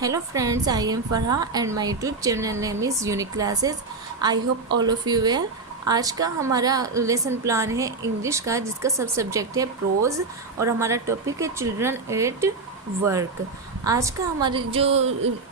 Hello friends, I am Farha and my YouTube channel name is Unique Classes. I hope all of you well. आज का हमारा lesson plan है English का, जिसका सब subject है प्रोज और हमारा टॉपिक है चिल्ड्रन एट वर्क। आज का हमारी जो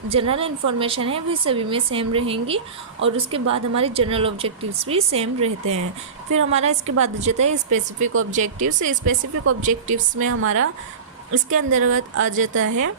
जनरल इन्फॉर्मेशन है वे सभी में सेम रहेंगी और उसके बाद हमारे जनरल ऑब्जेक्टिव्स भी सेम रहते हैं। फिर हमारा इसके बाद हो जाता है स्पेसिफिक ऑब्जेक्टिव्स। स्पेसिफिक ऑब्जेक्टिव्स में हमारा इसके अंतर्गत आ जाता है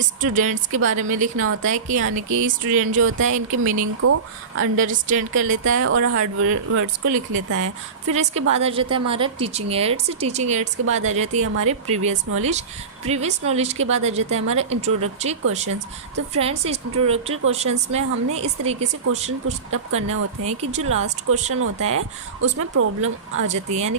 स्टूडेंट्स के बारे में लिखना होता है कि यानी कि स्टूडेंट जो होता है इनके मीनिंग को अंडरस्टैंड कर लेता है और हार्ड वर्ड्स को लिख लेता है। फिर इसके बाद आ जाता है हमारा टीचिंग एड्स। टीचिंग एड्स के बाद आ जाती है हमारे प्रीवियस नॉलेज के बाद आ जाता है हमारा इंट्रोडक्टरी क्वेश्चंस। तो फ्रेंड्स, इंट्रोडक्टरी क्वेश्चंस में हमने इस तरीके से क्वेश्चन पुटअप करने होते हैं कि जो लास्ट क्वेश्चन होता है उसमें प्रॉब्लम आ जाती है, यानी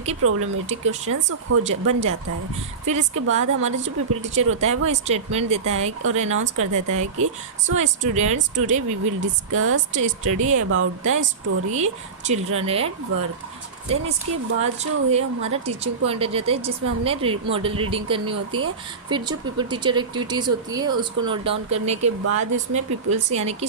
कि प्रॉब्लमेटिक क्वेश्चंस बन जाता है। फिर इसके बाद हमारा जो पीपल टीचर होता है वो स्टेटमेंट देता है और अनाउंस कर देता है कि so students, today we will discuss study about the story children at work. देन इसके बाद जो है हमारा टीचिंग पॉइंट आ जाता है, जिसमें हमने मॉडल रीडिंग करनी होती है। फिर जो पीपल टीचर एक्टिविटीज़ होती है उसको नोट डाउन करने के बाद इसमें पीपल्स यानी कि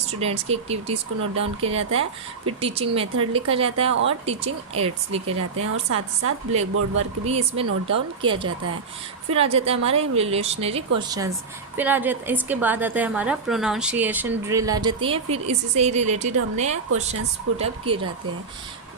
स्टूडेंट्स की एक्टिविटीज़ को नोट डाउन किया जाता है। फिर टीचिंग मेथड लिखा जाता है और टीचिंग एड्स लिखे जाते हैं और साथ ही साथ ब्लैक बोर्ड वर्क भी इसमें नोट डाउन किया जाता है। फिर आ जाता है हमारा इवैल्यूएशनरी क्वेश्चंस। फिर आ जाता है इसके बाद आता है हमारा प्रोनाउंसिएशन ड्रिल आ जाती है। फिर इसी से ही रिलेटेड हमने क्वेश्चंस पुटअप किए जाते हैं।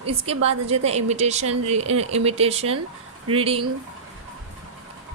इसके बाद आ जाता है imitation reading,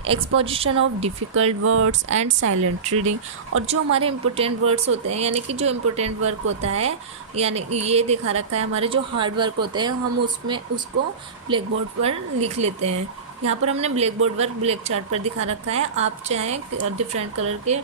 exposition of difficult words and silent reading. और जो हमारे इम्पोर्टेंट वर्ड्स होते हैं यानी कि जो इम्पोर्टेंट वर्क होता है, यानी ये दिखा रखा है हमारे जो हार्ड वर्क होते हैं हम उसको ब्लैक बोर्ड पर लिख लेते हैं। यहाँ पर हमने black board work black chart पर दिखा रखा है। आप चाहें डिफरेंट कलर के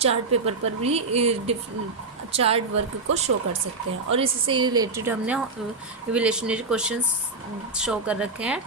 चार्ट पेपर पर भी चार्ट वर्क को शो कर सकते हैं। और इसी से रिलेटेड हमने इवैल्यूएशनरी क्वेश्चंस शो कर रखे हैं।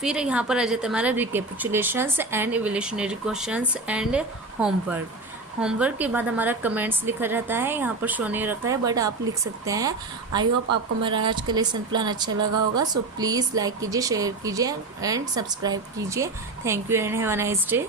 फिर यहाँ पर आ जाता है हमारा रिकैपिचुलेशंस एंड इवैल्यूएशनरी क्वेश्चंस एंड होमवर्क के बाद हमारा कमेंट्स लिखा जाता है। यहाँ पर शो नहीं रखा है बट आप लिख सकते हैं। आई होप आपको मेरा आज का लेसन प्लान अच्छा लगा होगा। सो प्लीज़ लाइक कीजिए, शेयर कीजिए एंड सब्सक्राइब कीजिए। Thank you and have a nice day.